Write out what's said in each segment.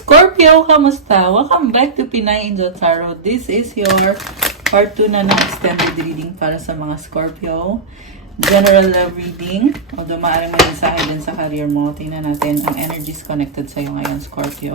Scorpio, kamusta? Welcome back to Pinay Angel Tarot. This is your part 2 na ng extended reading para sa mga Scorpio. General love reading. Although maaaring may mensahe din sa career mo. Tingnan natin ang energies connected sa'yo ngayon, Scorpio.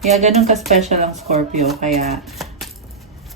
Kaya ganun ka-special ang Scorpio. Kaya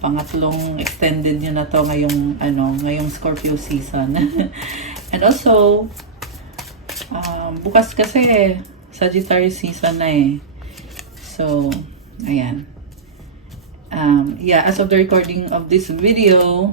pangatlong extended nyo na to ngayong Scorpio season. And also, bukas kasi Sagittarius season na eh. So, ayan. As of the recording of this video,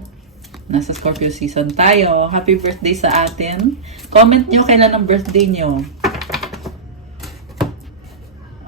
nasa Scorpio season tayo. Happy birthday sa atin. Comment nyo kailan ang birthday nyo.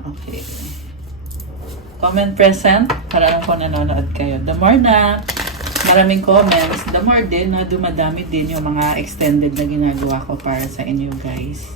Okay. Comment present para alam ko nanonood kayo. The more na maraming comments, the more din na dumadami din yung mga extended na ginagawa ko para sa inyo guys.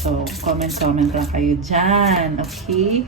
So, comment lang kayo dyan. Okay?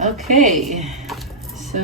Okay. So,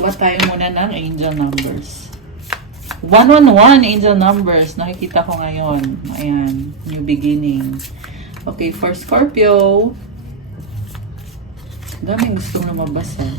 kuha tayo muna ng angel numbers. 111 angel numbers. Nakikita ko ngayon. Ayan. New beginning. Okay, for Scorpio. Daming gustong lumabas eh.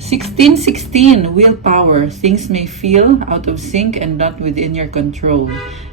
1616, willpower. Things may feel out of sync and not within your control.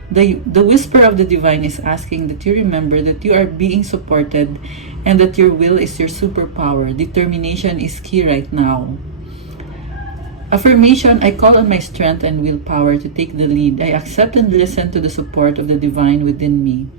The whisper of the divine is asking that you remember that you are being supported and that your will is your superpower. Determination is key right now. Affirmation, I call on my strength and willpower to take the lead. I accept and listen to the support of the divine within me.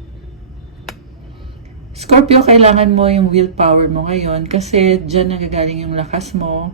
Scorpio, kailangan mo yung willpower mo ngayon kasi dyan nagagaling yung lakas mo.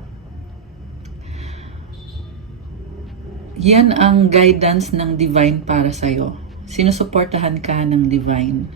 Yan ang guidance ng divine para sa'yo. Sinusuportahan ka ng divine.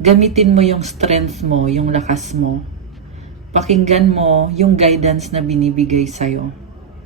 Gamitin mo yung strength mo, yung lakas mo. Pakinggan mo yung guidance na binibigay sa'yo.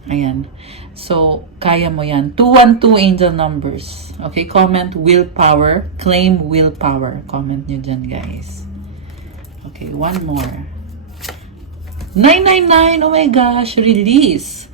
Ayan. So, kaya mo yan. 212 angel numbers. Okay, comment willpower. Claim willpower. Comment nyo dyan, guys. Okay, one more. 999, oh my gosh, release.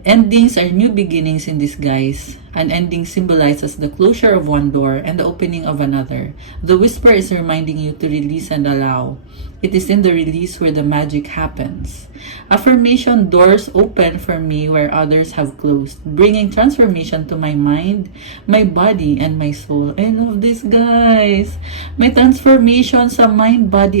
Endings are new beginnings in disguise. An ending symbolizes the closure of one door and the opening of another. The whisper is reminding you to release and allow. It is in the release where the magic happens. Affirmation, doors open for me where others have closed, bringing transformation to my mind, my body, and my soul. I love this, guys. May transformation sa mind, body,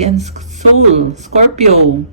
and soul. Scorpio.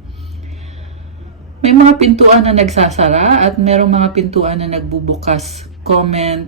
May mga pintuan na nagsasara at merong mga pintuan na nagbubukas. Comment,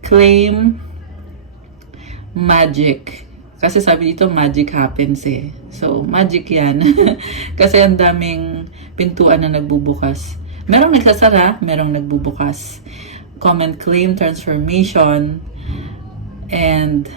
claim, magic. Kasi sabi dito, magic happens eh. So, magic yan. Kasi ang daming pintuan na nagbubukas. Merong nagsasara, merong nagbubukas. Comment, claim, transformation, and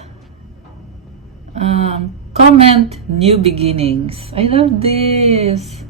comment, new beginnings. I love this.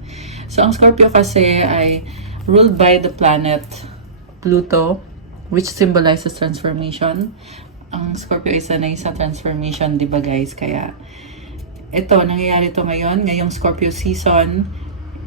So, ang Scorpio kasi ay ruled by the planet Pluto, which symbolizes transformation. Ang Scorpio ay sanay sa transformation, di ba guys? Kaya, ito, nangyayari to ngayon, ngayong Scorpio season.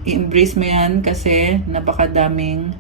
I-embrace mo yan kasi napakadaming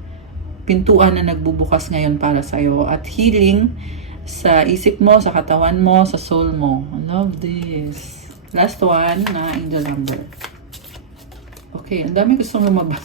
pintuan na nagbubukas ngayon para sa'yo. At healing sa isip mo, sa katawan mo, sa soul mo. I love this. Last one na angel number. Okay, ang dami gustong lumabas.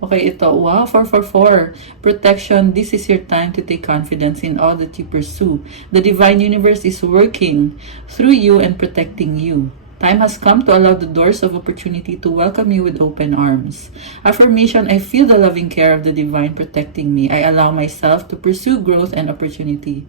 Okay, ito. Wow, 444. Protection. This is your time to take confidence in all that you pursue. The divine universe is working through you and protecting you. Time has come to allow the doors of opportunity to welcome you with open arms. Affirmation, I feel the loving care of the divine protecting me. I allow myself to pursue growth and opportunity.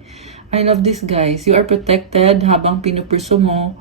I love this, guys. You are protected habang pinupursue mo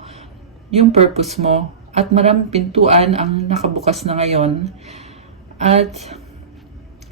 yung purpose mo. At maraming pintuan ang nakabukas na ngayon. At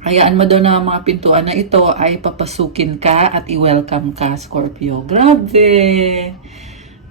hayaan mo daw na mga pintuan na ito ay papasukin ka at i-welcome ka, Scorpio. Grabe!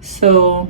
So,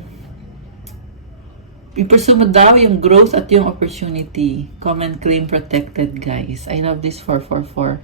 i-pursue mo daw yung growth at yung opportunity. Comment, claim, protected, guys. I love this 444.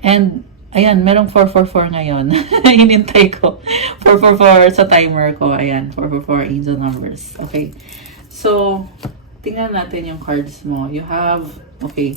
And, ayan, merong 444 ngayon. Hinintay ko. 444 sa timer ko. Ayan, 444 angel numbers. Okay. So, tingnan natin yung cards mo. You have, okay,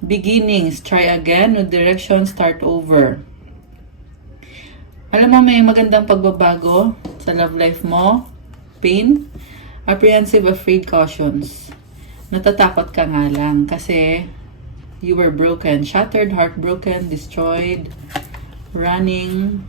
beginnings, try again, new direction, start over. Alam mo, may magandang pagbabago sa love life mo. Pain, apprehensive, afraid, cautions. Natatakot ka nga lang kasi you were broken, shattered, heartbroken, destroyed, running,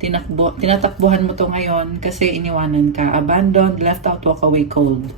tinatakbuhan mo to ngayon kasi iniwanan ka, abandoned, left out, walk away, cold.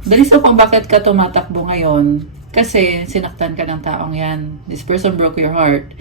Dali sa kung bakit ka tumatakbo ngayon, kasi sinaktan ka ng taong yan. This person broke your heart.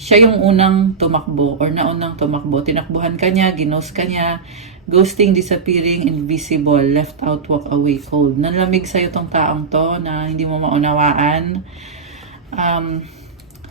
Siya yung unang tumakbo or naunang tumakbo. Tinakbuhan ka niya, ginost ka niya, ghosting, disappearing, invisible, left out, walk away, cold. Nanlamig sa'yo tong taong to na hindi mo maunawaan.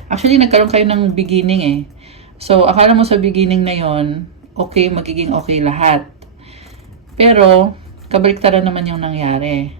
Actually, nagkaroon kayo ng beginning eh. So, akala mo sa beginning na yon, okay, magiging okay lahat. Pero, kabaliktaran naman yung nangyari.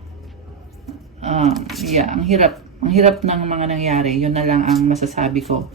Ang hirap ng mga nangyari. Yun na lang ang masasabi ko.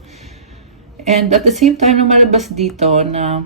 And at the same time, lumalabas dito na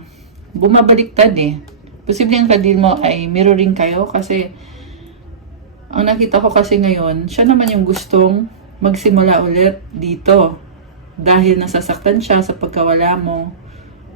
bumabaliktad eh. Posible ang kadil mo ay mirroring kayo kasi ang nakita ko kasi ngayon, siya naman yung gustong magsimula ulit dito. Dahil nasasaktan siya sa pagkawala mo,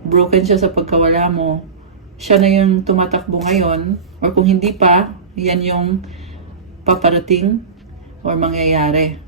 broken siya sa pagkawala mo, siya na yung tumatakbo ngayon, or kung hindi pa, yan yung paparating or mangyayari.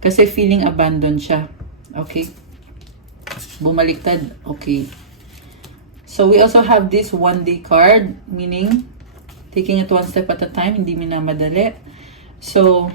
Kasi feeling abandoned siya. Okay? Bumaliktad. Okay. So, we also have this one-day card, meaning, taking it one step at a time, hindi minamadali. So,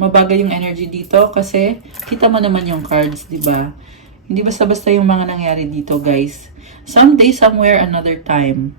mabagal yung energy dito kasi kita mo naman yung cards, di ba? Hindi basta-basta yung mga nangyari dito, guys. Someday, somewhere, another time.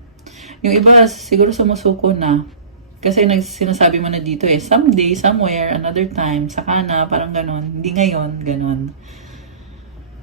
Yung iba, siguro sumusuko na. Kasi sinasabi mo na dito eh, someday, somewhere, another time, saka na, parang ganun. Hindi ngayon, ganun.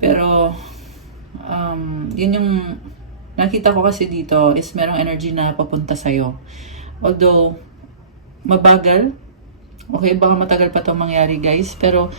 Pero, yun yung nakita ko kasi dito is merong energy na papunta sa'yo. Although, mabagal. Okay, baka matagal pa itong mangyari, guys. Pero,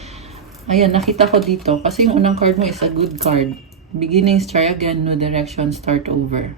ayan, nakita ko dito. Kasi yung unang card mo is a good card. Beginnings, try again, new direction, start over.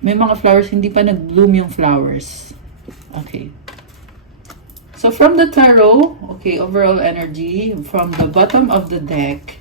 May mga flowers, hindi pa nag-bloom yung flowers. Okay. So, from the tarot, okay, overall energy, from the bottom of the deck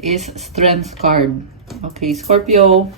is strength card. Okay, Scorpio,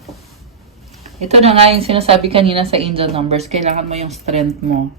ito na nga yung sinasabi kanina sa angel numbers, kailangan mo yung strength mo.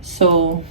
So,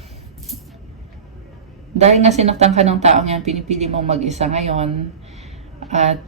dahil nga sinaktan ka ng taong yan, pinipili mo mag-isa ngayon. At,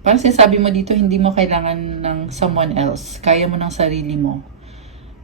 parang sinasabi mo dito, hindi mo kailangan ng someone else. Kaya mo ng sarili mo.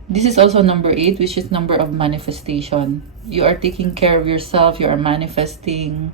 This is also number 8, which is number of manifestation. You are taking care of yourself. You are manifesting.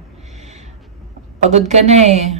Pagod ka na eh.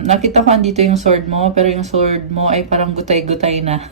Nakita ko andito yung sword mo, pero yung sword mo ay parang gutay-gutay na.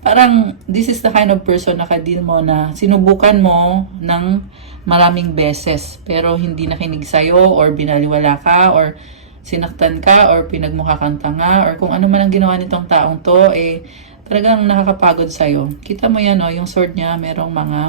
Parang, this is the kind of person na kadil mo na sinubukan mo ng maraming beses, pero hindi nakinig sa'yo, or binaliwala ka, or sinaktan ka, or pinagmukha kang tanga, or kung ano man ang ginawa nitong taong to, eh, talagang nakakapagod sa'yo. Kita mo yan, oh, yung sword niya, merong mga,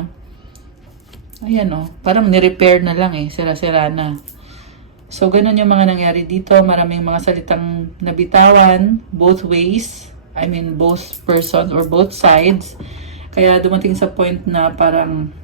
ayan, oh, parang nirepair na lang eh, sira-sira na. So, ganun yung mga nangyari dito. Maraming mga salitang nabitawan, both ways. I mean, both persons or both sides. Kaya dumating sa point na parang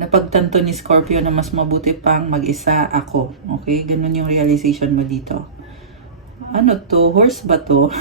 napagtanto ni Scorpio na mas mabuti pang mag-isa ako. Okay? Ganun yung realization mo dito. Ano to? Horse ba to?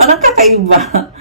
Parang kakaiba.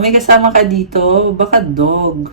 May kasama ka dito. Baka dog.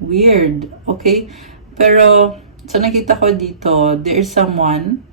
Weird. Okay? Pero, so nakita ko dito, there's someone.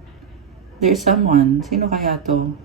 Sino kaya to?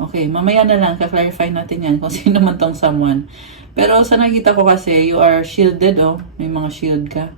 Okay, mamaya na lang, ka-clarify natin yan kung sino man tong someone. Pero sa nakita ko kasi, you are shielded, oh. May mga shield ka.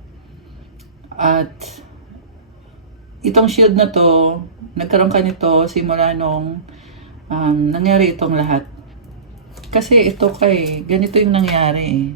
At, itong shield na to, nagkaroon ka nito simula nung nangyari itong lahat. Kasi ito kay, ganito yung nangyari eh.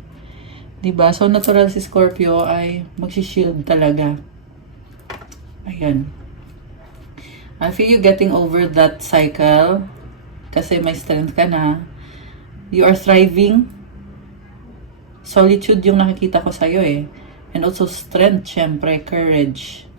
Diba? So, natural si Scorpio ay magsishield talaga. Ayan. I feel you getting over that cycle kasi may strength ka na. You are thriving. Solitude yung nakikita ko sa'yo eh. And also strength, syempre, courage.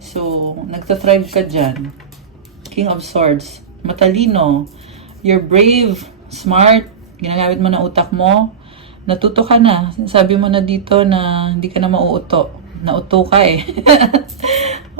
So, nagtathrive ka dyan. King of Swords. Matalino. You're brave, smart, ginagamit mo na utak mo. Natuto ka na. Sabi mo na dito na hindi ka na mauuto. nauto ka eh.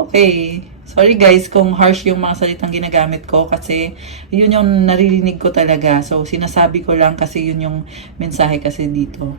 Okay. Sorry guys kung harsh yung mga salitang ginagamit ko kasi yun yung naririnig ko talaga. So, sinasabi ko lang kasi yun yung mensahe kasi dito.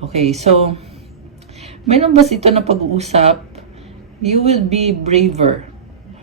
Okay, so, mayroon ba ito na pag-uusap? You will be braver.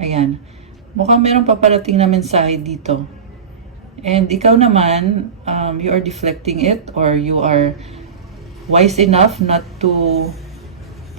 Ayan. Mukhang meron paparating na mensahe dito. And ikaw naman, you are deflecting it or you are wise enough not to,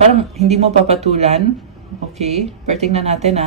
parang hindi mo papatulan. Okay, pero tingnan natin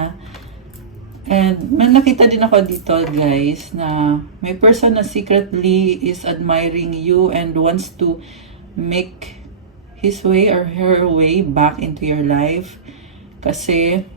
And may nakita din ako dito guys na may person na secretly is admiring you and wants to make his way or her way back into your life. Kasi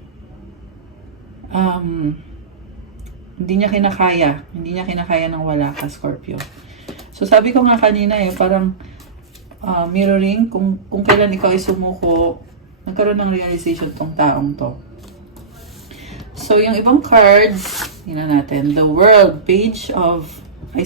hindi niya kinakaya ng wala ka, Scorpio. So sabi ko nga kanina parang mirroring kung kailan ikaw ay sumuko, nagkaroon ng realization tong taong to. So, yung ibang cards, tingnan natin. The World, Page of, 9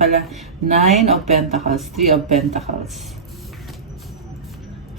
pala. 9 of Pentacles, 3 of Pentacles.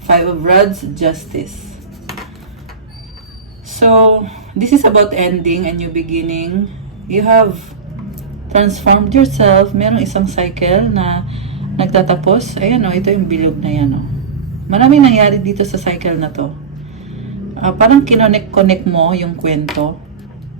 5 of Rods, Justice. So, this is about ending a new beginning. You have transformed yourself. Merong isang cycle na nagtatapos. Ayan ito yung bilog na yan Maraming nangyari dito sa cycle na to. Parang kinonect mo yung kwento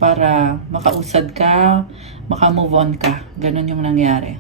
para makausad ka, makamove on ka. Ganon yung nangyari.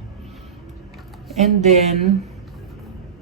And then,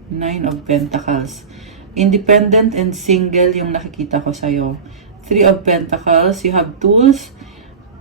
9 of Pentacles. Independent and single yung nakikita ko sa'yo. 3 of Pentacles, you have tools.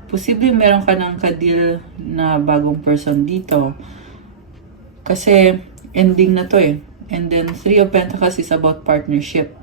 Posible meron ka ng ka-deal na bagong person dito. Kasi, ending na to And then, 3 of Pentacles is about partnership.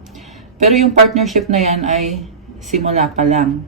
Pero yung partnership na yan ay simula pa lang.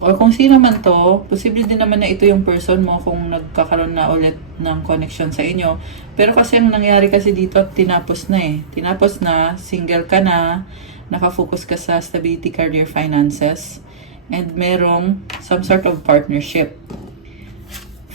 Or kung sino man to, posible din naman na ito yung person mo kung nagkakaroon na ulit ng connection sa inyo. Pero kasi ang nangyari kasi dito, tinapos na Tinapos na, single ka na, nakafocus ka sa stability, career, finances, and merong some sort of partnership.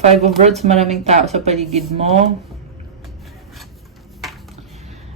5 of Rods, maraming tao sa paligid mo.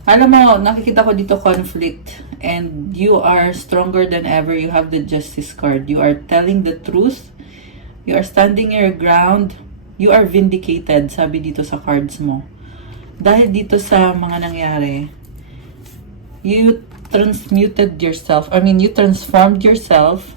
Alam mo, nakikita ko dito conflict and you are stronger than ever. You have the Justice card. You are telling the truth. You are standing your ground. You are vindicated, sabi dito sa cards mo. Dahil dito sa mga nangyari, you transmuted yourself. You transformed yourself.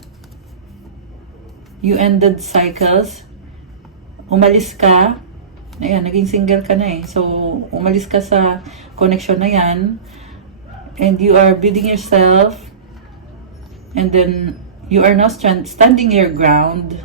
You ended cycles. Umalis ka. Ayan, naging single ka na So, umalis ka sa connection na yan. And you are building yourself. And then, you are now standing your ground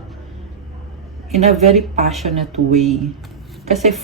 in a very passionate way. Kasi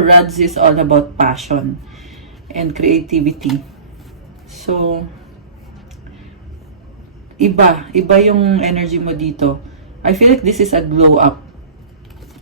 Rods is all about passion and creativity. So, iba yung energy mo dito. I feel like this is a glow up.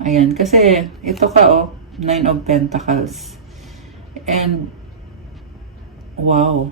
Ayan, kasi ito ka 9 of Pentacles. And wow.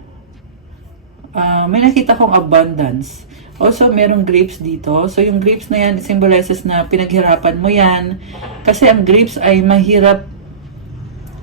May nakita kong abundance. Also, merong grapes dito. So, yung grapes na yan, symbolizes na pinaghirapan mo yan. Kasi ang grapes ay mahirap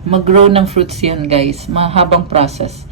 mag-grow ng fruits yan, guys. Mahabang process.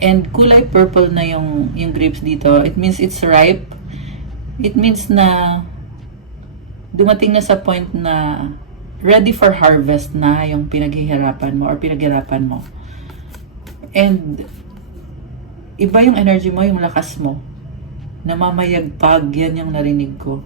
And kulay purple na yung grapes dito. It means it's ripe. It means na dumating na sa point na ready for harvest na yung pinaghihirapan mo or pinaghirapan mo. And iba yung energy mo, yung lakas mo. Namamayagpag, yan yung narinig ko.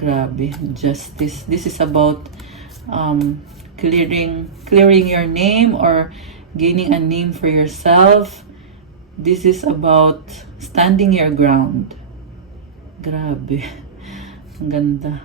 Grabe, Justice. This is about clearing your name or gaining a name for yourself. This is about standing your ground. Grabe. Ang ganda.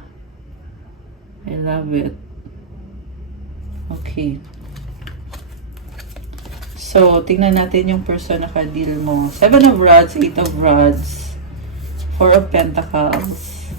I love it. Okay. So, tingnan natin yung person na ka-deal mo. 7 of Rods, 8 of Rods, 4 of Pentacles,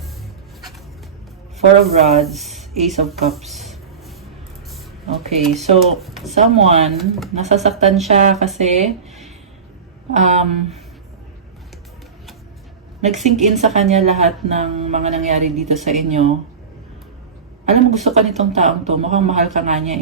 4 of Rods, Ace of Cups. Okay, so, someone, nasasaktan siya kasi, nag-sink in sa kanya lahat ng mga nangyari dito sa inyo. Alam mo, gusto ka nitong taong to. Mukhang mahal ka nga niya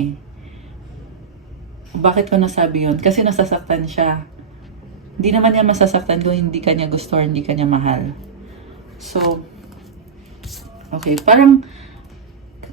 Bakit ko nasabi yun? Kasi nasasaktan siya. Hindi naman niya masasaktan kung hindi kanya gusto or hindi kanya mahal. So, okay, parang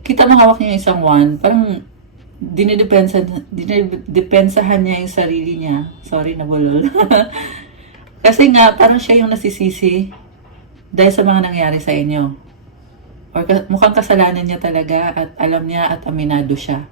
kita mo hawak niya yung isang wand, parang dinidepensahan niya yung sarili niya. Sorry, nabulol. Kasi nga, parang siya yung nasisisi dahil sa mga nangyari sa inyo. Or mukhang kasalanan niya talaga at alam niya at aminado siya.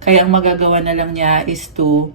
Kaya ang magagawa na lang niya is to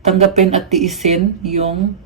tanggapin at tiisin yung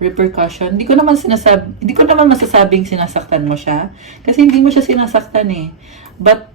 repercussion. Hindi ko naman masasabing sinasaktan mo siya kasi hindi mo siya sinasaktan eh. But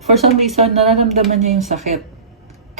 for some reason nararamdaman niya yung sakit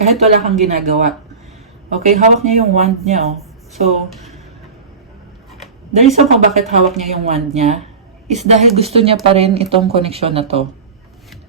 kahit wala kang ginagawa. Okay, hawak niya yung wand niya oh. So the reason kung bakit hawak niya yung wand niya is dahil gusto niya pa rin itong connection na to.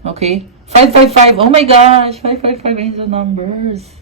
Okay? 555. Oh my gosh! 555 is the numbers.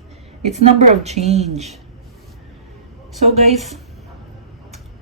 It's number of change. So guys,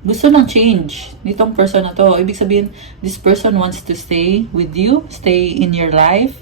gusto ng change nitong person na to. Ibig sabihin, this person wants to stay with you, stay in your life.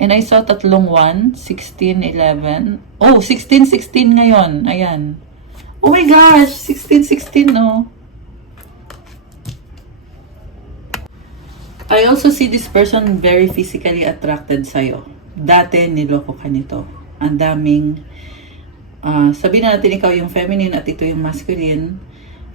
And I saw tatlong 1, 16, 11. Oh, 16, 16 ngayon. Ayan. Oh my gosh! 16, 16 no. I also see this person very physically attracted sa'yo. Dati, niloko ka nito. Ang daming, sabihin na natin ikaw yung feminine at ito yung masculine.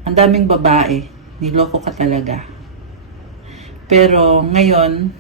Ang daming babae. Niloko ka talaga. Pero, ngayon,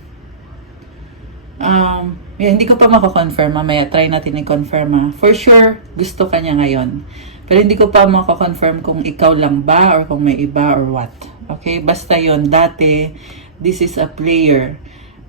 hindi ko pa mako-confirm. Mamaya, try natin i-confirm. For sure, gusto ka niya ngayon. Pero hindi ko pa mako-confirm kung ikaw lang ba or kung may iba or what. Okay? Basta yon dati, this is a player.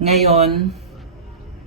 Ngayon,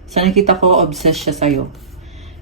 sa nakita ko, obsessed siya sa'yo.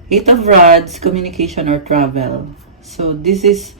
8 of Rods, communication or travel. So, this is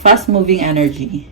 fast-moving energy.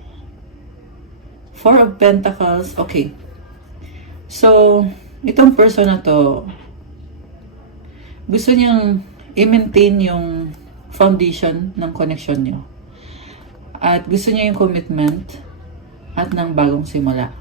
4 of Pentacles, okay. So, itong person na to, gusto niyang i-maintain yung foundation ng connection niyo. At gusto niya yung commitment at ng bagong simula.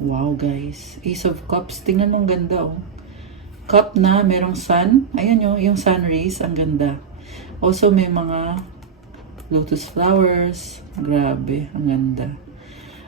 Wow, guys. Ace of Cups. Tingnan mo, ang ganda, oh. Cup na, merong sun. Ayan yun, yung sun rays. Ang ganda. Also, may mga lotus flowers. Grabe, ang ganda.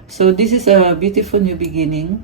So, this is a beautiful new beginning.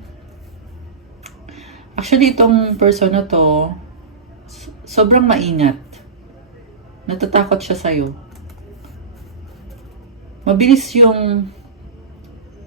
Actually, itong person na to, sobrang maingat. Natatakot siya sa'yo. Mabilis yung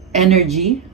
energy,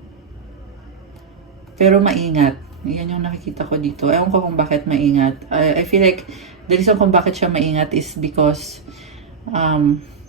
pero maingat. Yan yung nakikita ko dito. Ewan ko kung bakit maingat. I feel like the reason kung bakit siya maingat is because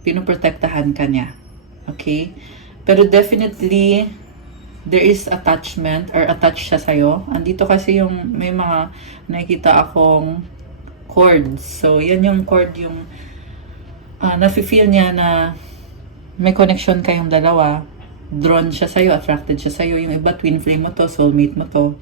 pinuprotektahan ka niya. Okay? Pero definitely, there is attachment or attached siya sa'yo. Andito kasi yung may mga nakikita akong chords. So, yan yung chord yung nafe-feel niya na may connection kayong dalawa. Drawn siya sa'yo, attracted siya sa'yo. Yung iba, twin flame mo to, soulmate mo to.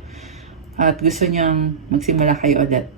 At gusto niyang magsimula kayo ulit.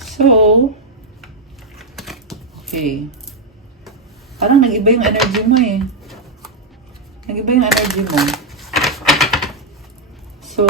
So, okay. Parang nag-iba yung energy mo eh. Nag-iba yung energy mo. So,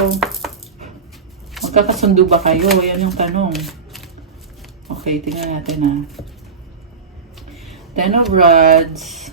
magkakasundo ba kayo? Yan yung tanong. Okay, tingnan natin 10 of Rods.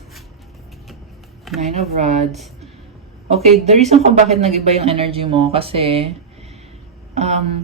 9 of Rods. Okay, the reason kung bakit nag-iba yung energy mo kasi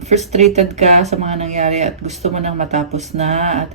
frustrated ka sa mga nangyari at gusto mo nang matapos na at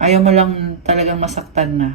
ayaw mo lang talagang masaktan na.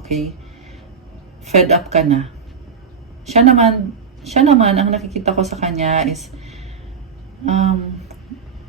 Okay? Fed up ka na. Siya naman, ang nakikita ko sa kanya is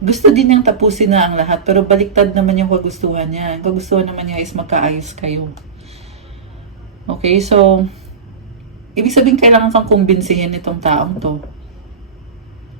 gusto din niyang tapusin na ang lahat, pero baliktad naman yung kagustuhan niya. Ang kagustuhan naman niya is magkaayos kayo. Okay, so, ibig sabihin kailangan kang kumbinsihin itong taong to.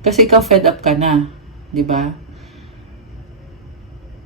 Kasi ikaw fed up ka na. 'Di ba?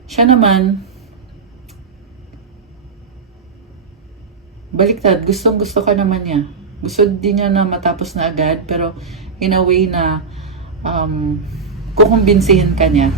Siya naman, baliktad, gustong-gusto ka naman niya. Gusto din niya na matapos na agad, pero in a way na kukumbinsihin ka niya.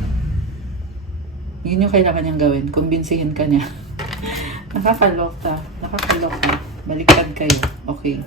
Yun yung kailangan niyang gawin. Kumbinsihin ka niya. Nakakaloka. Baliktad kayo. Okay.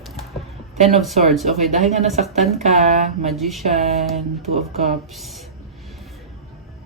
Ten of Swords. Okay, dahil nga nasaktan ka, Magician, Two of Cups.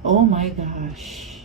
Oh my gosh.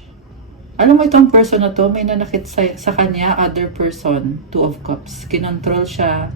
Alam mo itong person na to, may nanakit sa kanya, other person, Two of Cups. Kinontrol siya.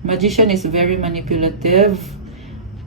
Magician is very manipulative.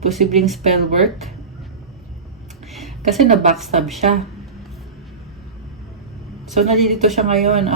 Posibleng spell work. Kasi na-backstab siya. So, nalilito siya ngayon.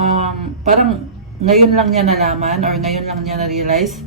Parang ngayon lang niya nalaman or ngayon lang niya na-realize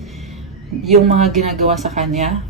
yung mga ginagawa sa kanya.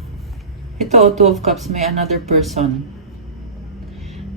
Ito, Two of Cups, may another person.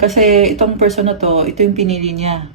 Kasi itong person na to, ito yung pinili niya.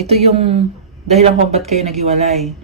Ito yung dahilan kung ba't kayo naghiwalay.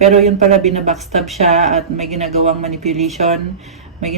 Pero yun pala, binabackstab siya at may ginagawang manipulation, may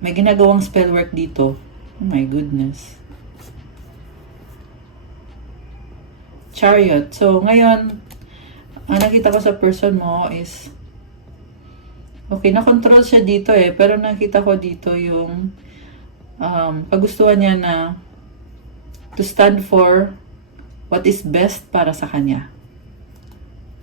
ginagawang spell work dito. Oh my goodness. Chariot. So, ngayon, ang nakita ko sa person mo is, okay, na-control siya dito pero nakita ko dito yung kagustuhan niya na to stand for what is best para sa kanya.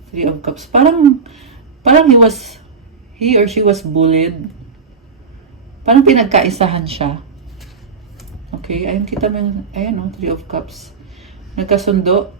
Three of Cups. Parang he or she was bullied. Parang pinagkaisahan siya. Okay, ayun kita mo yung, ayun Three of Cups. Nagkasundo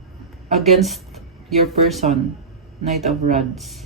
against your person. Knight of Rods.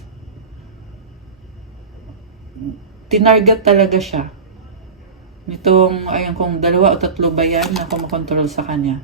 Tinarget talaga siya. Nitong, ayun, kung 2 o 3 ba yan na kumakontrol sa kanya.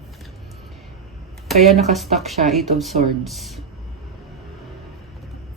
Kaya nakastuck siya, Eight of Swords.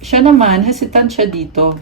Siya naman, hesitant siya dito.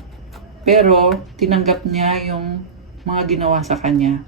Pero, tinanggap niya yung mga ginawa sa kanya.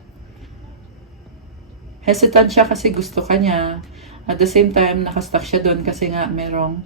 Hesitant siya kasi gusto kanya. At the same time, nakastuck siya doon kasi nga merong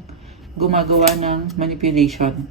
gumagawa ng manipulation.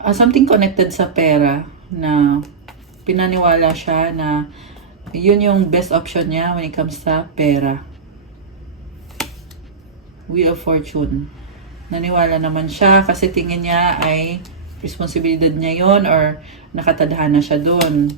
Something connected sa pera na pinaniwala siya na yun yung best option niya when it comes sa pera. Wheel of Fortune. Naniwala naman siya kasi tingin niya ay responsibilidad niya yon or nakatadhana siya doon.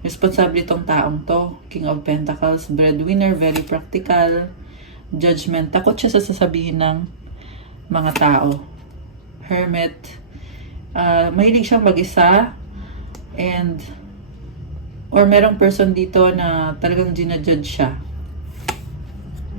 Responsable itong taong to. King of Pentacles, breadwinner, very practical, judgment. Takot siya sa sasabihin ng mga tao. Hermit. Mahilig siyang mag-isa and or merong person dito na talagang ginajudge siya.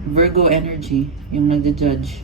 Virgo energy, yung nagja-judge.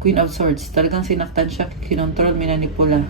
Queen of Swords, talagang sinaktan siya, kinontrol, minanipula.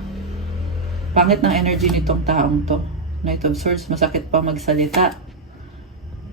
Pangit ng energy nitong taong to. Knight of Swords, masakit pa magsalita.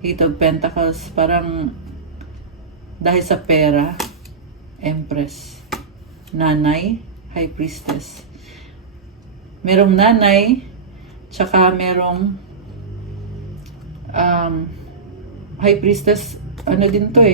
Eight of Pentacles, parang dahil sa pera. Empress. Nanay, High Priestess. Merong nanay, tsaka merong High Priestess, ano din to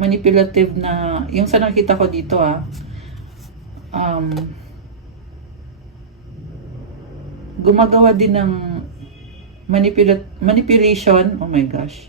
manipulative na, yung sa nakita ko dito gumagawa din ng manipulation, oh my gosh,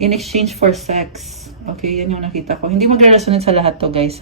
in exchange for sex. Okay, yan yung nakita ko. Hindi magre-resonate sa lahat to guys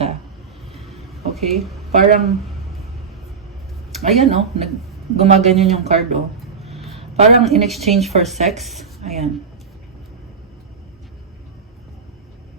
Okay, parang ayan gumaganyan yung card parang in exchange for sex. Ayan,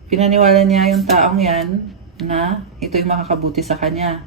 pinaniwala niya yung taong yan na ito yung makakabuti sa kanya.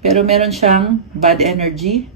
Pero meron siyang bad energy.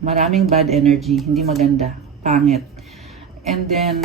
Maraming bad energy. Hindi maganda. Pangit. And then,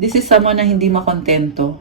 this is someone na hindi makontento.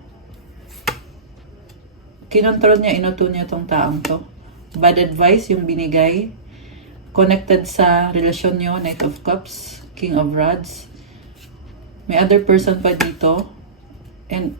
Kinontrol niya, inuto niya itong taong to. Bad advice yung binigay. Connected sa relasyon niyo. Knight of Cups. King of Rods. May other person pa dito. And,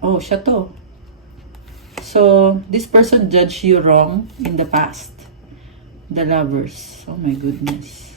siya to. So, this person judged you wrong in the past. The Lovers. Oh my goodness.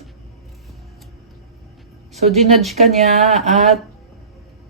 So, ginudge ka niya at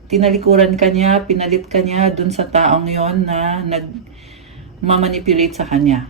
tinalikuran ka niya, pinalit ka niya dun sa taong yon na nagmamanipulate sa kanya.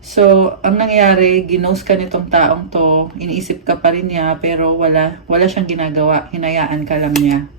So, ang nangyari, ginose ka nitong taong to, iniisip ka pa rin niya, pero wala siyang ginagawa. Hinayaan ka lang niya.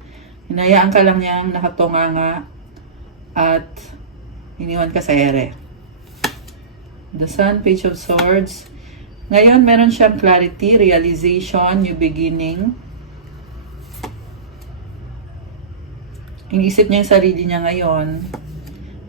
Hinayaan ka lang niyang nakatunganga at iniwan ka sa ere. The Sun, Page of Swords. Ngayon, meron siyang clarity, realization, new beginning. iniisip niya yung sarili niya ngayon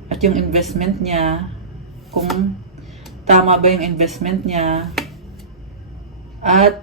at yung investment niya, kung tama ba yung investment niya, at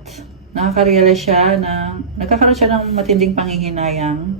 nagkakaroon siya ng matinding panghihinayang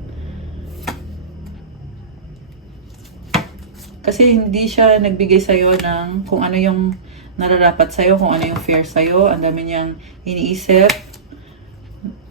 kasi hindi siya nagbigay sa'yo ng kung ano yung nararapat sa'yo, kung ano yung fair sa'yo. Ang dami niyang iniisip.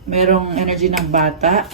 Merong energy ng bata,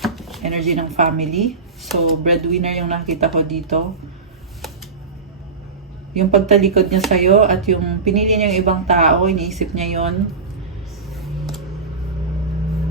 energy ng family. So, breadwinner yung nakita ko dito. Yung pagtalikod niya sa'yo at yung pinili niya yung ibang tao, iniisip niya yon.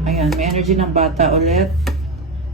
Ayan, may energy ng bata ulit.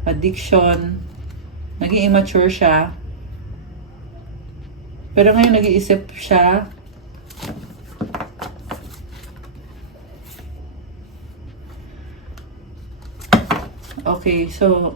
Addiction. Naging immature siya. Pero ngayon nag-iisip siya. Okay, so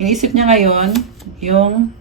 iniisip niya ngayon yung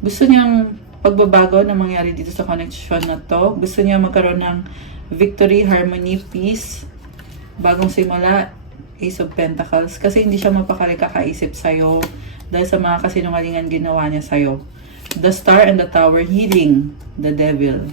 gusto niyang pagbabago na mangyari dito sa connection na to. Gusto niya magkaroon ng victory, harmony, peace, bagong simula, Ace of Pentacles. Kasi hindi siya mapakali kakaisip sa'yo dahil sa mga kasinungalingan ginawa niya sa'yo. The Star and the Tower, healing the devil.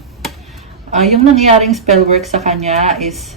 Yung nangyaring spell work sa kanya is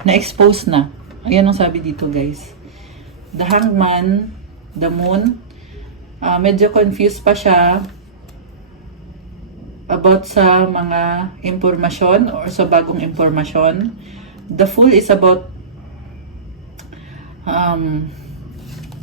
na-expose na. Ayan ang sabi dito, guys. The Hangman, the Moon, medyo confused pa siya about sa mga impormasyon or sa bagong impormasyon. The Fool is about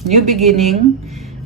new beginning,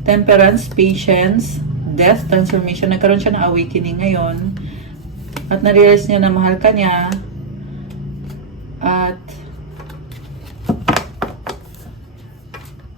temperance, patience, death, transformation. Nagkaroon siya ng awakening ngayon. At na-realize niya na mahal ka niya. At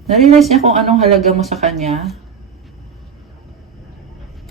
na-realize niya kung anong halaga mo sa kanya.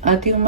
At yung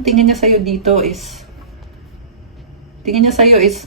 tingin niya sa'yo dito is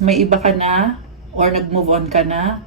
may iba ka na or nag-move on ka na.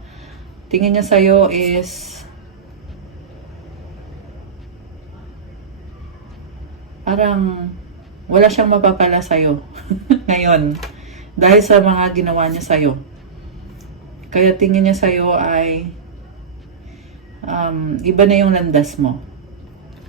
Tingin niya sa'yo is parang wala siyang mapapala sa'yo ngayon dahil sa mga ginawa niya sa'yo. Kaya tingin niya sa'yo ay iba na yung landas mo.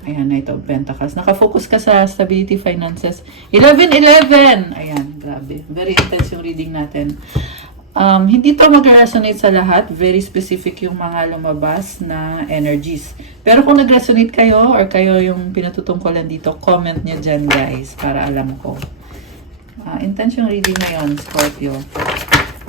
Ayan, Knight of Pentacles. Nakafocus ka sa stability, finances. 11-11! Ayan, grabe. Very intense yung reading natin. Hindi to mag-resonate sa lahat. Very specific yung mga lumabas na energies. Pero kung nag-resonate kayo or kayo yung pinatutungkulan dito, comment nyo dyan, guys, para alam ko. Intense yung reading ngayon, Scorpio.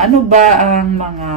Ano ba ang mga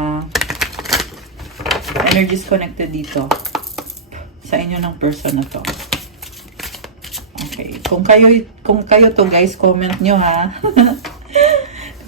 energies connected dito sa inyo ng person na to? Okay. Kung kayo to, guys, comment nyo, ha.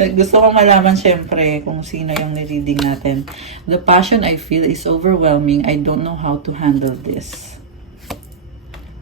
Gusto kong malaman, syempre, kung sino yung ni-reading natin. The passion I feel is overwhelming. I don't know how to handle this.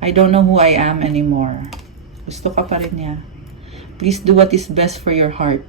I don't know who I am anymore. Gusto ka pa rin niya. Please do what is best for your heart.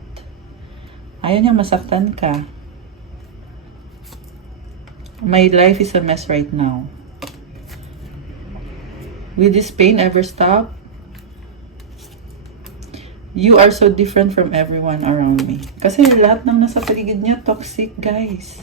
Ayaw niya masaktan ka. My life is a mess right now. Will this pain ever stop? You are so different from everyone around me. Kasi lahat ng nasa paligid niya, toxic, guys.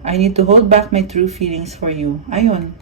I need to hold back my true feelings for you. Ayun.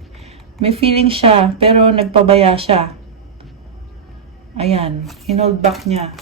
May feeling siya, pero nagpabaya siya. Ayan. Hinold back niya.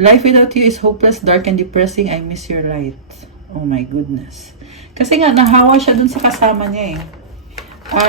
Life without you is hopeless, dark, and depressing. I miss your light. Oh my goodness. Kasi nga, nahawa siya dun sa kasama niya eh.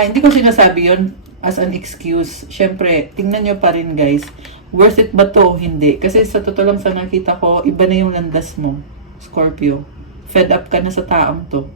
Hindi ko sinasabi yun as an excuse. Siyempre, tingnan nyo pa rin, guys. Worth it ba to? Hindi. Kasi sa totoo lang sa nakita ko, iba na yung landas mo, Scorpio. Fed up ka na sa taong to.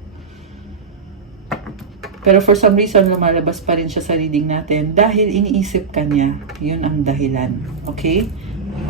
Pero for some reason, lumalabas pa rin siya sa reading natin dahil iniisip ka niya. Yun ang dahilan. Okay?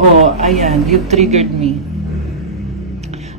Oh, ayan. You triggered me.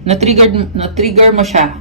Na-trigger mo siya.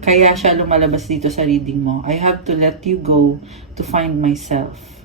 Kaya siya lumalabas dito sa reading mo. I have to let you go to find myself.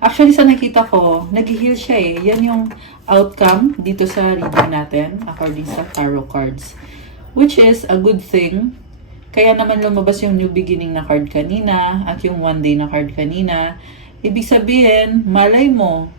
Actually, sa nakita ko, nag-heal siya eh. Yan yung outcome dito sa reading natin, according sa tarot cards. Which is a good thing. Kaya naman lumabas yung new beginning na card kanina, at yung one day na card kanina. Ibig sabihin, malay mo,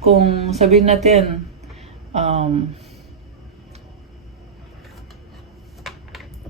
kung sabihin natin,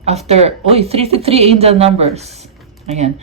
After, 3 angel numbers. Ayan.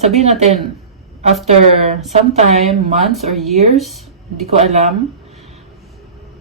Sabihin natin, after some time, months or years, hindi ko alam,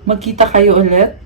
magkita kayo ulit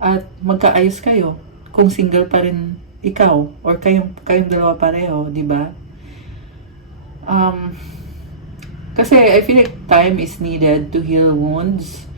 at magkaayos kayo kung single pa rin ikaw or kayong dalawa pareho, di ba? Kasi I feel like time is needed to heal wounds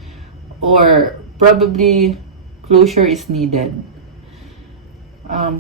or probably closure is needed.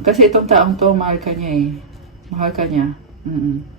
Kasi itong taong to, mahal ka niya eh. Mahal ka niya.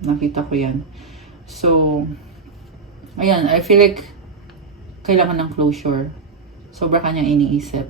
Nakita ko yan. So, ayan, I feel like kailangan ng closure. Sobra kanyang iniisip.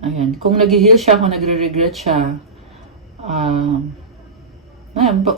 Ayan, kung nag-heal siya, kung nagre-regret siya,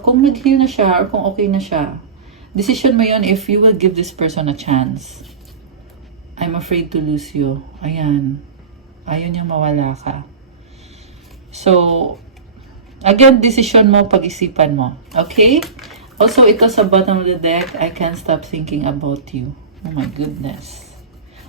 kung nag-heal na siya or kung okay na siya, decision mo yun if you will give this person a chance. I'm afraid to lose you. Ayan. Ayaw niyang mawala ka. So, again, decision mo, pag-isipan mo. Okay? Also, ito sa bottom of the deck, I can't stop thinking about you. Oh my goodness.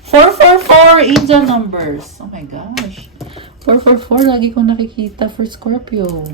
444 angel numbers. Oh my gosh. 444, lagi kong nakikita for Scorpio.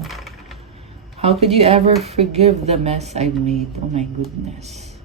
How could you ever forgive the mess I've made? Oh my goodness.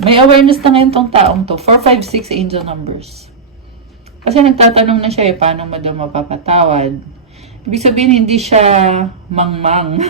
May awareness na ngayon tong taong to. 456 angel numbers. Kasi nagtatanong na siya paano mo daw mapapatawad. Ibig sabihin, hindi siya mangmang.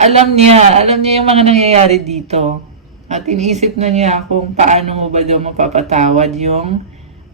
Alam niya yung mga nangyayari dito. At iniisip na niya kung paano mo ba daw mapapatawad yung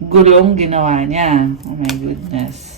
gulong ginawa niya. Oh my goodness.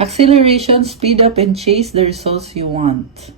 Acceleration, speed up, and chase the results you want.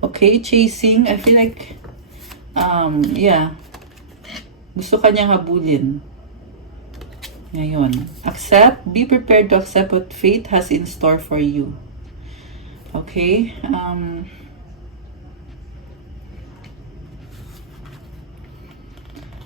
Okay, chasing. I feel like, gusto kanyang habulin. Ngayon. Accept. Be prepared to accept what fate has in store for you. Okay.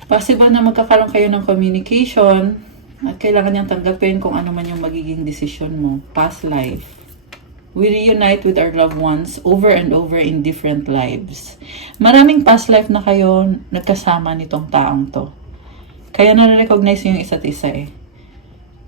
Possible na magkakaroon kayo ng communication. At kailangan niyang tanggapin kung ano man yung magiging desisyon mo. Past life. We reunite with our loved ones over and over in different lives. Maraming past life na kayo nagkasama nitong taong to. Kaya na-recognize yung isa't isa eh.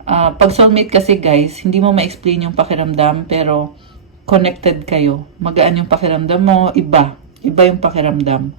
Pag soulmate kasi guys, hindi mo ma-explain yung pakiramdam pero connected kayo. Magaan yung pakiramdam mo, iba. Iba yung pakiramdam.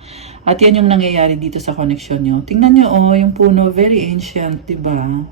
At yan yung nangyayari dito sa connection nyo. Tingnan nyo yung puno, very ancient, diba?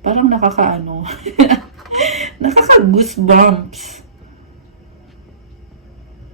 Parang nakakaano. Nakaka-goosebumps.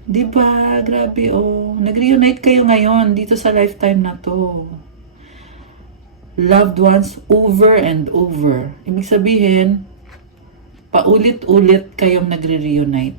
Diba? Grabe Nag-reunite kayo ngayon dito sa lifetime na to. Loved ones over and over. Ibig sabihin, paulit-ulit kayong nagre-reunite.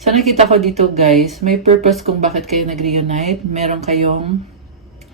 So nakita ko dito guys, may purpose kung bakit kayo nag-reunite. Meron kayong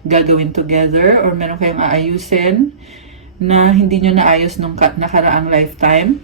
gagawin together or meron kayong aayusin na hindi nyo naayos nung nakaraang lifetime.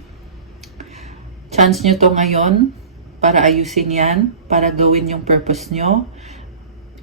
Chance nyo to ngayon para ayusin yan, para gawin yung purpose nyo.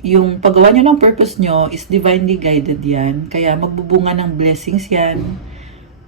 Yung paggawa nyo ng purpose nyo is divinely guided yan. Kaya magbubunga ng blessings yan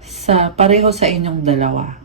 sa pareho sa inyong dalawa.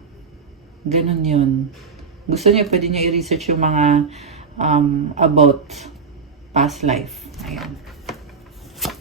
Ganun yun. Gusto nyo, pwede nyo i-research yung mga about past life. Ayan.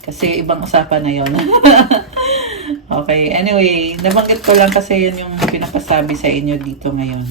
Kasi ibang usapan na yun. Okay, anyway, nabanggit ko lang kasi yun yung pinapasabi sa inyo dito ngayon.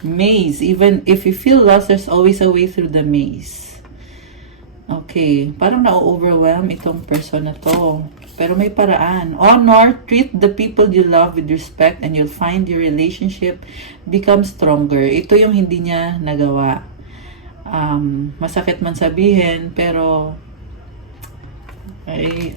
Maze. Even if you feel lost, there's always a way through the maze. Okay, parang na-overwhelm itong person na to. Pero may paraan. Honor, treat the people you love with respect and you'll find your relationship become stronger. Ito yung hindi niya nagawa. Masakit man sabihin, pero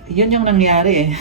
yun yung nangyari eh.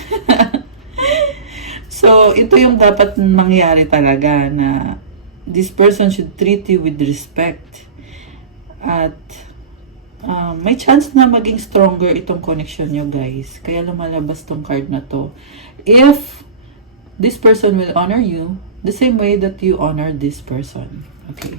So, ito yung dapat mangyari talaga na this person should treat you with respect. At may chance na maging stronger itong connection nyo guys. Kaya lumalabas tong card na to. If this person will honor you the same way that you honor this person. Okay.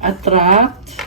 Attract.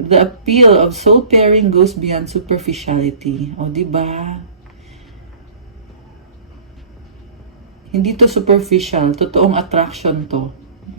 The appeal of soul pairing goes beyond superficiality. O, diba? Hindi to superficial. Totoong attraction to.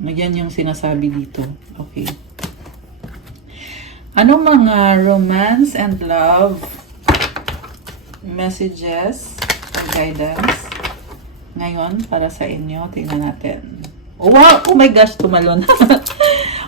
Yan yung sinasabi dito. Okay. Anong mga romance and love messages and guidance ngayon para sa inyo? Tingnan natin. Oh, wow! Oh my gosh, tumalon.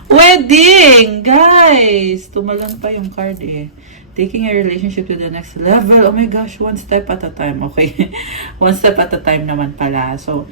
Wedding! Guys! Tumalon pa yung card eh. Taking a relationship to the next level. Oh my gosh, one step at a time. Okay. One step at a time naman pala. So,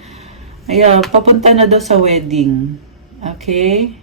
ayan, papunta na daw sa wedding. Okay?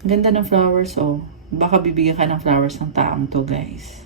Ganda ng flowers, oh. Baka bibigyan ka ng flowers ng taong to, guys.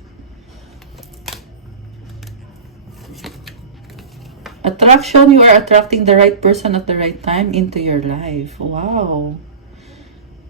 Attraction, you are attracting the right person at the right time into your life. Wow.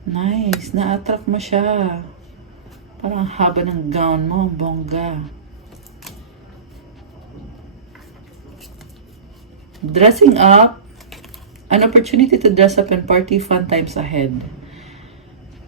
Nice. Na-attract mo siya. Parang haba ng gown mo, bongga. Dressing up. An opportunity to dress up and party, fun times ahead.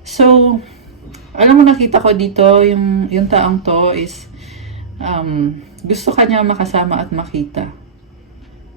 So, alam mo, nakita ko dito, yung taong to is, gusto kanya makasama at makita.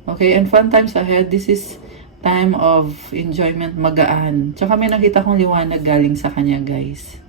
Okay, and fun times ahead, this is time of enjoyment, magaan. Tsaka may nakita kong liwanag galing sa kanya, guys.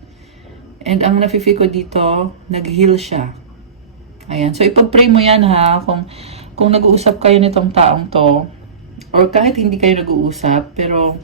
And ang nafe-feel ko dito, nag-heal siya. Ayan, so ipag-pray mo yan ha, kung nag-uusap kayo nitong taong to, or kahit hindi kayo nag-uusap, pero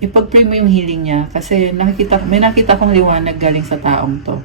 ipag-pray mo yung healing niya kasi may nakita kong liwanag galing sa taong to.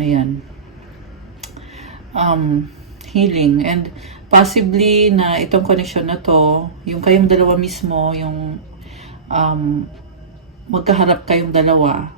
Ayan. Healing. And possibly na itong connection na to, yung kayong dalawa mismo, yung magkaharap kayong dalawa,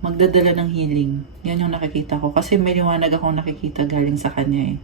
magdadala ng healing. Yan yung nakikita ko. Kasi may liwanag akong nakikita galing sa kanya eh.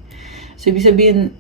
So, ibig sabihin,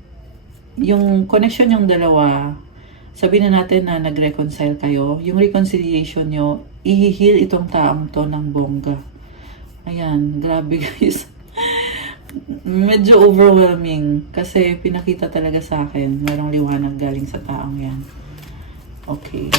yung connection yung dalawa, sabihin na natin na nag-reconcile kayo, yung reconciliation nyo, i-heal itong taong to ng bongga. Ayan, grabe guys. Medyo overwhelming kasi pinakita talaga sa akin, merong liwanag galing sa taong yan. Okay.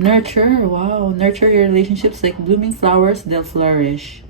Nurture, wow. Nurture your relationships like blooming flowers, they'll flourish.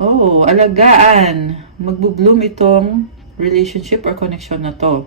Oh, alagaan. Magbo-bloom itong relationship or connection na to.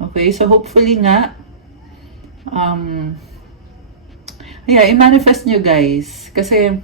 Okay, so hopefully nga, i-manifest nyo guys. Kasi,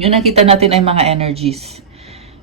yung nakita natin ay mga energies.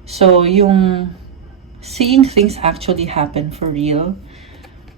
So, yung seeing things actually happen for real,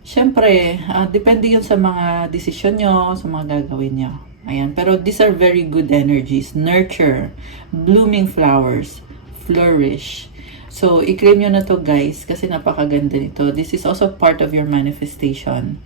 syempre, depende yun sa mga desisyon nyo, sa mga gagawin nyo. Ayan, pero these are very good energies. Nurture, blooming flowers, flourish. So, i-claim nyo na to guys, kasi napakaganda nito. This is also part of your manifestation.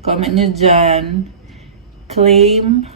Comment nyo dyan. Claim.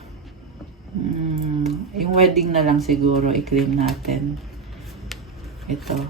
Yung wedding na lang siguro, i-claim natin. Ito.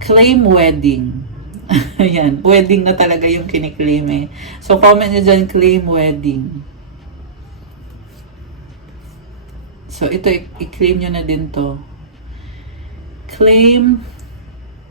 Claim wedding. Ayan, wedding na talaga yung kiniklaim eh. So, comment nyo dyan, claim wedding. So, ito, i-claim nyo na din to. Claim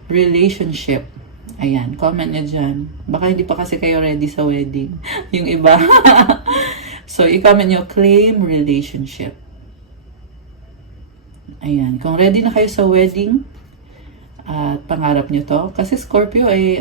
relationship. Ayan, comment nyo dyan. Baka hindi pa kasi kayo ready sa wedding. Yung iba. So, i-comment nyo, claim relationship. Ayan, kung ready na kayo sa wedding, at pangarap nyo to. Kasi Scorpio ay,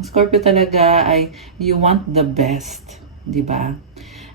Scorpio talaga ay, you want the best. Diba?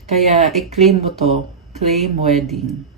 Kaya, i-claim mo to. Claim wedding.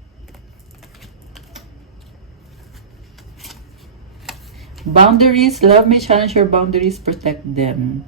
Boundaries. Love may challenge your boundaries. Protect them.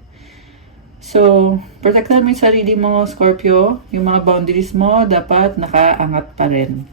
So, protektahan mo yung sarili mo, Scorpio. Yung mga boundaries mo, dapat nakaangat pa rin.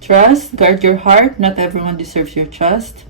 Trust. Guard your heart. Not everyone deserves your trust.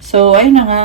So, ayun na nga.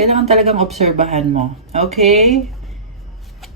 Kailangan talagang obserbahan mo. Okay?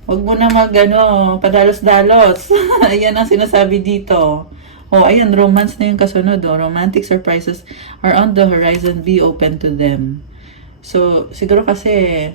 Huwag mo na padalos-dalos. Ayan ang sinasabi dito. Oh, ayan, romance na yung kasunod. Oh. Romantic surprises are on the horizon. Be open to them. So, siguro kasi,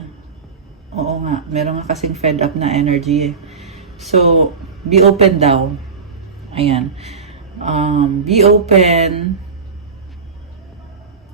oo nga, meron nga kasing fed up na energy eh. So, be open daw. Ayan. Be open.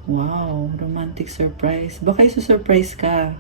Wow, romantic surprise. Baka isu-surprise ka.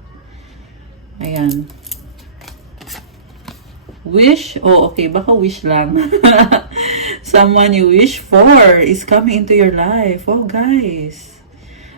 Ayan. Wish? Oh, okay. Baka wish lang. Someone you wish for is coming into your life. Oh, guys.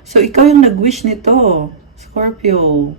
So, ikaw yung nag-wish nito, Scorpio.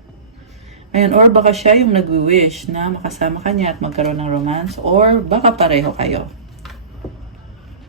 Ayan, or baka siya yung nag-wish na makasama ka niya at magkaroon ng romance, or baka pareho kayo.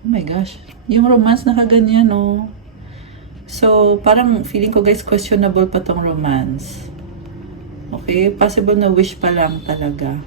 Oh my gosh. Yung romance nakaganyan, oh. So, parang feeling ko, guys, questionable pa tong romance. Okay? Possible na wish pa lang talaga.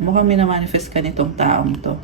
Mukhang minamanifest ka nitong taong to.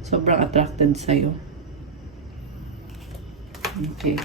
Sobrang attracted sa'yo. Okay.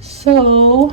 So,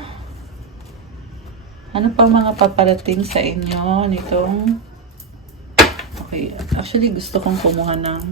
ano pa mga paparating sa inyo nitong... Okay, actually gusto kong kumuha ng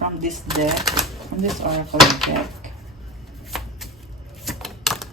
from this deck, from this oracle deck.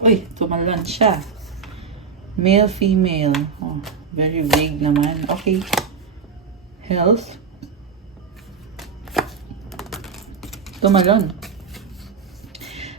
Uy, tumalon siya. Male, female. Oh, very vague naman. Okay. Health. Tumalon.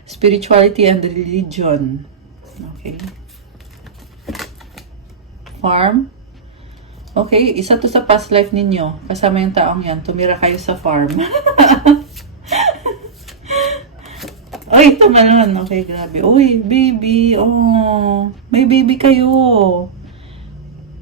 Spirituality and religion. Okay. Farm. Okay, isa to sa past life ninyo. Kasama yung taong yan. Tumira kayo sa farm. Ay, tumalon. Okay, grabe. Uy, baby. Oh, may baby kayo.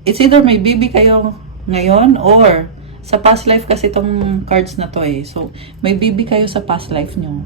It's either may baby kayo ngayon or sa past life kasi itong cards na to eh. So, may baby kayo sa past life nyo.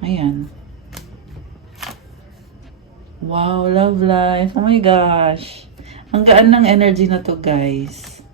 Ayan. Wow, love life. Oh my gosh. Ang gaan ng energy na to, guys.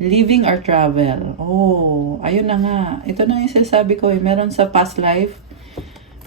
Living or travel. Oh, ayun na nga. Ito na yung sinasabi ko eh. Meron sa past life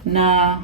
na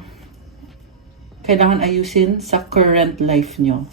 kailangan ayusin sa current life nyo.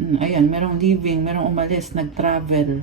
Ayan, merong living, merong umalis, nag-travel.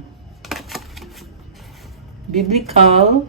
Biblical.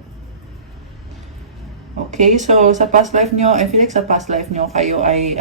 Okay, so sa past life nyo, I feel like sa past life nyo, kayo ay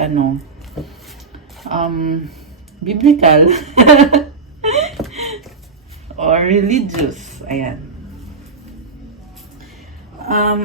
biblical. Or religious. Ayan.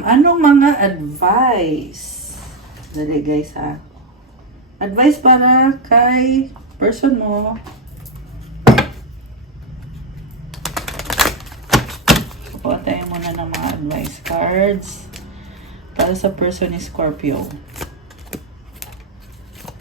Anong mga advice? Dali guys ha. Advice para kay person mo. Kuha tayo muna ng mga advice cards para sa person ni Scorpio.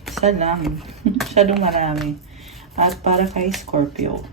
Isa lang. Masyadong marami. At para kay Scorpio.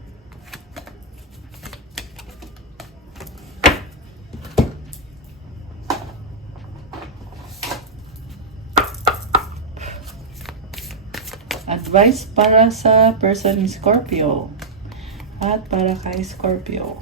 Advice para sa person ni Scorpio. At para kay Scorpio.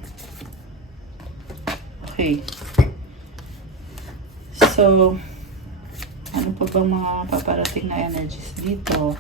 Okay. So, ano pa bang mga paparating na energies dito?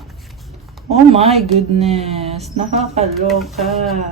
Oh my goodness! Nakakaloka!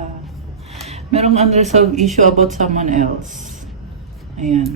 Merong unresolved issue about someone else. Ayan.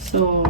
So,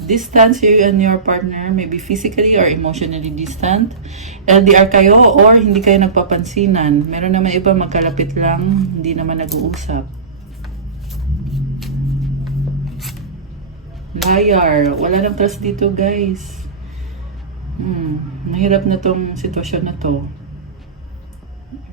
distance you and your partner may be physically or emotionally distant. LDR kayo or hindi kayo nagpapansinan. Meron naman iba magkalapit lang, hindi naman nag-uusap. Liar. Wala nang trust dito, guys. Mahirap na tong sitwasyon na to.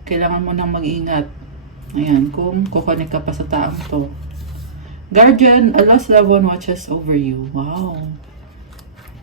Kailangan mo nang mag-ingat. Ayan, kung kukonek ka pa sa taong to. Guardian, a lost loved one watches over you. Wow.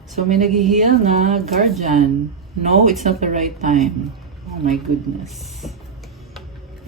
So, may nag-heal na guardian. No, it's not the right time. Oh my goodness.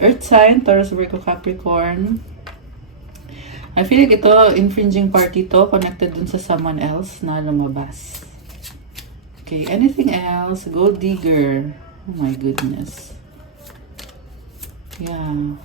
Earth sign, Taurus, Virgo, Capricorn. I feel like ito, infringing party to, connected dun sa someone else na lumabas. Okay, anything else? Gold digger. Oh my goodness. Yeah.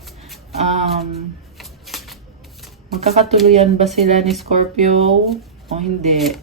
Magkakatuluyan ba sila ni Scorpio o hindi?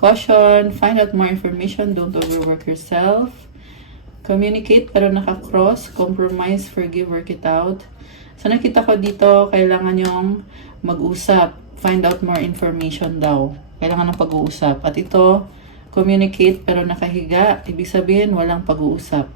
Caution, find out more information, don't overwork yourself. Communicate pero naka-cross, compromise, forgive, work it out. So nakita ko dito, kailangan yung mag-usap, find out more information daw. Kailangan ng pag-uusap. At ito, communicate pero nakahiga, ibig sabihin walang pag-uusap.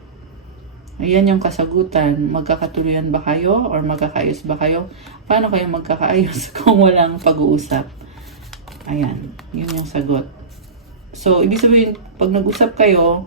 Ayan yung kasagutan. Magkakatuluyan ba kayo? Or magkakaayos ba kayo? Paano kayo magkakaayos kung walang pag-uusap? Ayan, yun yung sagot. So, ibig sabihin, pag nag-usap kayo,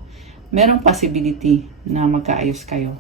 merong possibility na magkaayos kayo.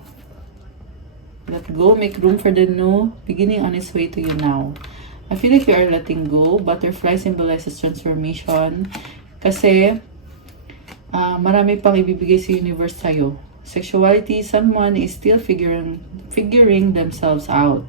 Let go, make room for the new beginning on its way to you now. I feel like you are letting go. Butterfly symbolizes transformation. Kasi, marami pang ibibigay sa universe sa'yo. Sexuality, someone is still figuring themselves out.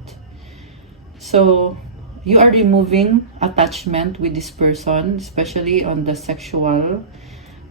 So, you are removing attachment with this person, especially on the sexual.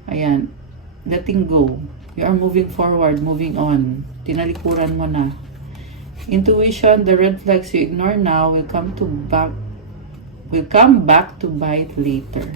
Ayan, letting go. You are moving forward, moving on. Tinalikuran mo na. Intuition, the red flags you ignore now will come back to bite later.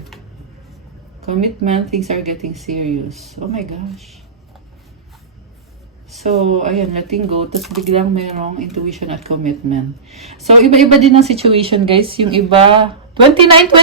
Commitment, things are getting serious. Oh my gosh. So, ayan, letting go. Tapos biglang merong intuition at commitment. So, iba-iba din ang situation, guys. Yung iba, 29,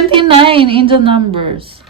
angel numbers.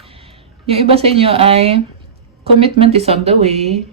Yung iba sa inyo ay commitment is on the way.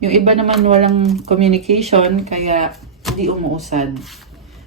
Yung iba naman walang communication, kaya hindi umuusad.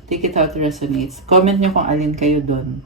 Take it how it resonates. Comment nyo kung alin kayo doon.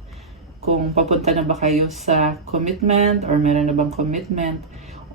Kung papunta na ba kayo sa commitment or meron na bang commitment,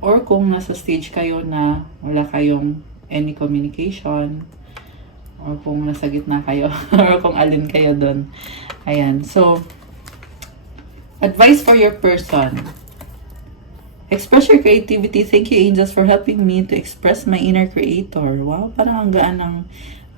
or kung nasa stage kayo na wala kayong any communication, or kung nasa gitna kayo, or kung alin kayo doon. Ayan. So, advice for your person. Express your creativity. Thank you, angels, for helping me to express my inner creator. Wow, parang ang gaan ng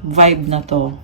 vibe na to.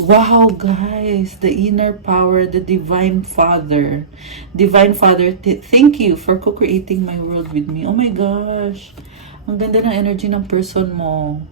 Wow, guys, the inner power, the divine father. Divine father, thank you for co-creating my world with me. Oh my gosh. Ang ganda ng energy ng person mo.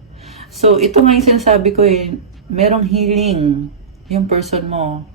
So, ito nga yung sinasabi ko merong healing yung person mo.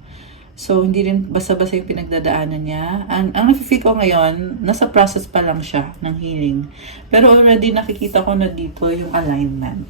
So, hindi rin basta-basta yung pinagdadaanan niya. Ang nafe-feel ko ngayon, nasa process pa lang siya ng healing. Pero already nakikita ko na dito yung alignment.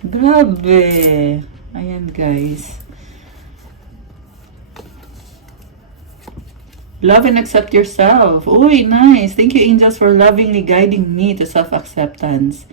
Grabe. Ayan, guys. Love and accept yourself. Uy, nice. Thank you, angels, for lovingly guiding me to self-acceptance.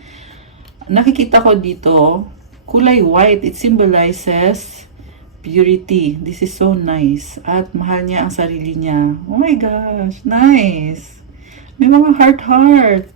Nakikita ko dito, kulay white. It symbolizes purity. This is so nice. At mahal niya ang sarili niya. Oh my gosh, nice. May mga heart-heart.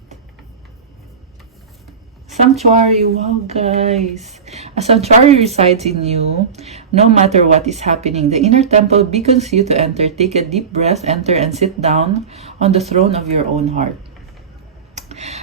Sanctuary. Wow, guys. A sanctuary resides in you, no matter what is happening. The inner temple beckons you to enter. Take a deep breath, enter, and sit down on the throne of your own heart.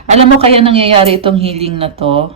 Alam mo kaya nangyayari itong healing na to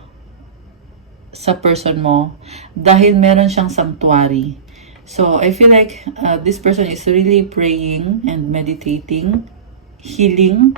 sa person mo dahil meron siyang sanctuary. So, I feel like this person is really praying and meditating, healing,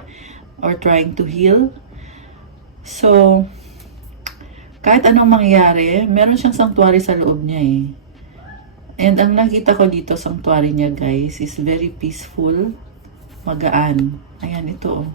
or trying to heal. So, kahit anong mangyari, meron siyang sanctuary sa loob niya eh. And ang nakita ko dito, sanctuary niya, guys, is very peaceful, magaan. Ayan, ito.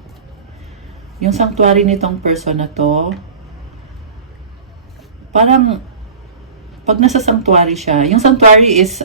Yung sanctuary nitong person na to, parang, pag nasa sanctuary siya, yung sanctuary is,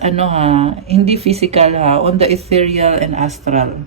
hindi physical on the ethereal and astral.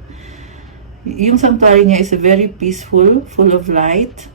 Yung sanctuary niya is very peaceful, full of light,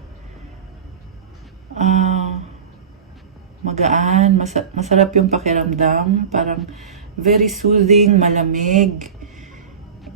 magaan, masarap yung pakiramdam, parang very soothing, malamig,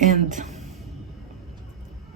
and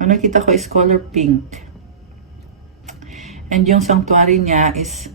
ang nakita ko is color pink. And yung sanctuary niya is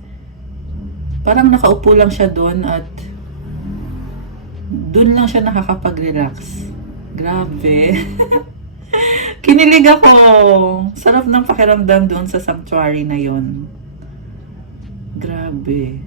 parang nakaupo lang siya doon at doon lang siya nakakapag-relax. Grabe. Kinilig ako. Sarap ng pakiramdam doon sa sanctuary na yon. Grabe.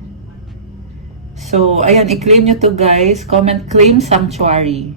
So, ayan, i-claim nyo to, guys. Comment, claim sanctuary.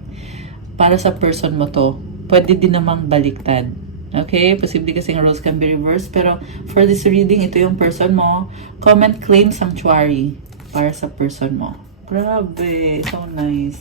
Para sa person mo to. Pwede din namang baliktad. Okay? Posible kasing roles can be reversed. Pero, for this reading, ito yung person mo. Comment, claim sanctuary. Para sa person mo. Grabe. So nice.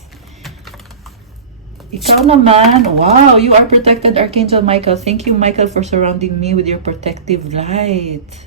Ikaw naman, wow, you are protected, Archangel Michael. Thank you, Michael, for surrounding me with your protective light.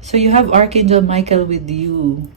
So you have Archangel Michael with you.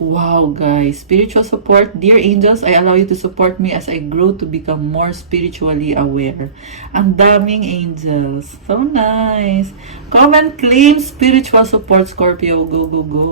Wow, guys. Spiritual support. Dear angels, I allow you to support me as I grow to become more spiritually aware. Ang daming angels. So nice. Comment, claim spiritual support, Scorpio. Go, go, go.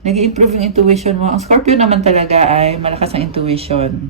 Nag-i-improve yung intuition mo. Ang Scorpio naman talaga ay malakas ang intuition.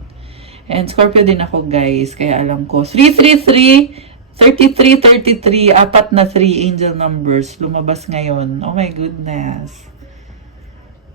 And Scorpio din ako, guys. Kaya alam ko. 333, 33, apat na 3 angel numbers. Lumabas ngayon. Oh my goodness.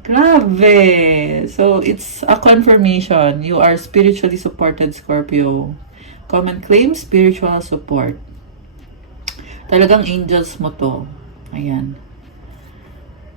Grabe. So, it's a confirmation. You are spiritually supported, Scorpio. Common claim, spiritual support. Talagang angels mo to. Ayan.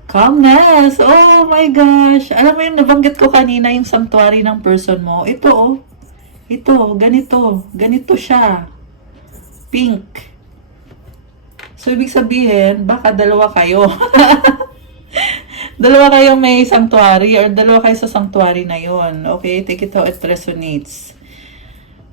Calmness. Oh my gosh. Alam mo yung nabanggit ko kanina, yung sanctuary ng person mo. Ito, oh. Ito, ganito. Ganito siya. Pink. So, ibig sabihin, baka dalawa kayo. Dalawa kayo may sanctuary or dalawa kayo sa sanctuary na yon. Okay? Take it how it resonates.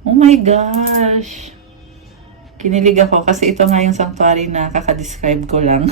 Oh my gosh. Kinilig ako kasi ito nga yung sanctuary na kakadescribe ko lang.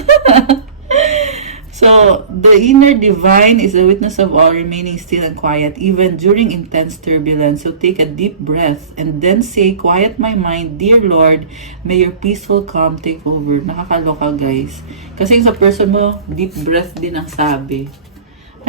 So, the inner divine is the witness of all remaining still and quiet even during intense turbulence. So, take a deep breath and then say, quiet my mind, dear Lord, may your peaceful calm take over. Nakakaloka, guys. Kasi sa person mo, deep breath din ang sabi.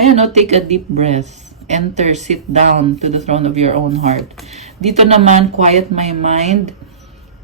Ayan, no, take a deep breath. Enter, sit down to the throne of your own heart. Dito naman, quiet my mind.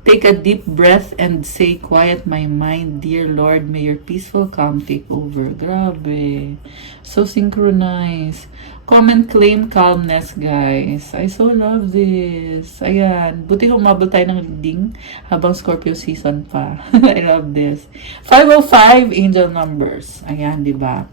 Take a deep breath and say, quiet my mind, dear Lord, may your peaceful calm take over. Grabe. So synchronized. Comment, claim, calmness, guys. I so love this. Ayan. Buti humabol tayo ng reading habang Scorpio season pa. I love this. 505 angel numbers. Ayan, di ba?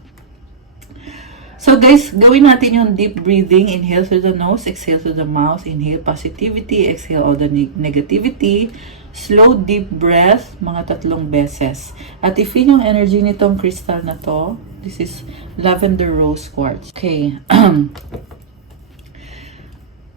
So guys, gawin natin yung deep breathing. Inhale through the nose, exhale through the mouth. Inhale positivity, exhale all the negativity. Slow deep breath, mga 3 beses. At i-feel yung energy nitong crystal na to. This is lavender rose quartz. Okay.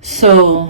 So,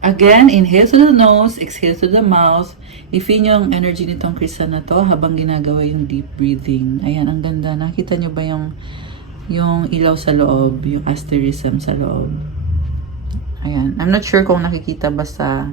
again, inhale through the nose, exhale through the mouth. I-feel yung energy nitong crystal na to habang ginagawa yung deep breathing. Ayan, ang ganda. Nakita nyo ba yung ilaw sa loob, yung asterism sa loob. Ayan. I'm not sure kung nakikita ba sa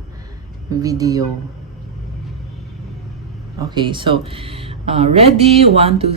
video. Okay, so, ready, 1, 2,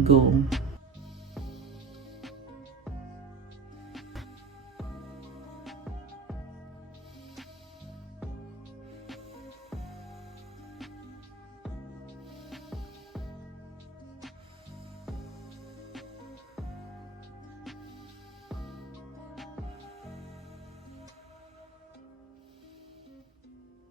3, go.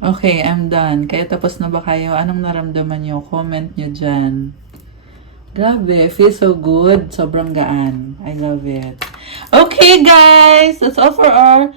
Okay, I'm done. Kaya tapos na ba kayo? Anong naramdaman nyo? Comment nyo dyan. Grabe, feels so good. Sobrang gaan. I love it. Okay, guys! That's all for our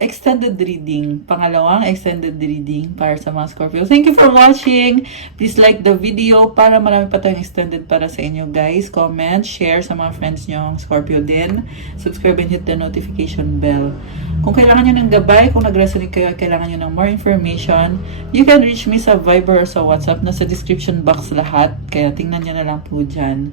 extended reading. Pangalawang extended reading para sa mga Scorpio. Thank you for watching. Please like the video para marami pa tayong extended para sa inyo, guys. Comment, share sa mga friends nyo Scorpio din. Subscribe and hit the notification bell. Kung kailangan nyo ng gabay, kung nag-resonate kayo at kailangan nyo ng more information, you can reach me sa Viber or sa WhatsApp. Nasa description box lahat. Kaya tingnan nyo na lang po dyan.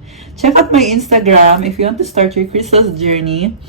Check out my Instagram if you want to start your crystals journey.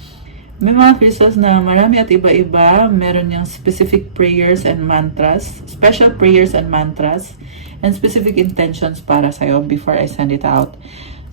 May mga crystals na marami at iba-iba. Meron yung specific prayers and mantras, special prayers and mantras, and specific intentions para sa'yo before I send it out.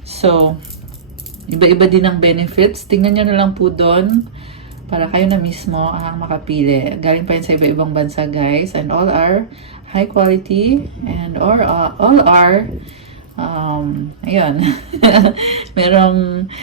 So, iba-iba din ang benefits. Tingnan nyo na lang po doon para kayo na mismo ang makapili. Galing pa yun sa iba-ibang bansa, guys. And all are high quality and all are ayun. Merong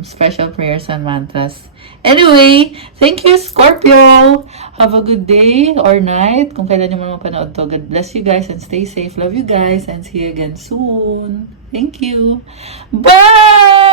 special prayers and mantras. Anyway, thank you, Scorpio. Have a good day or night. Kung kailan nyo man mapanood to. God bless you guys and stay safe. Love you guys and see you again soon. Thank you. Bye!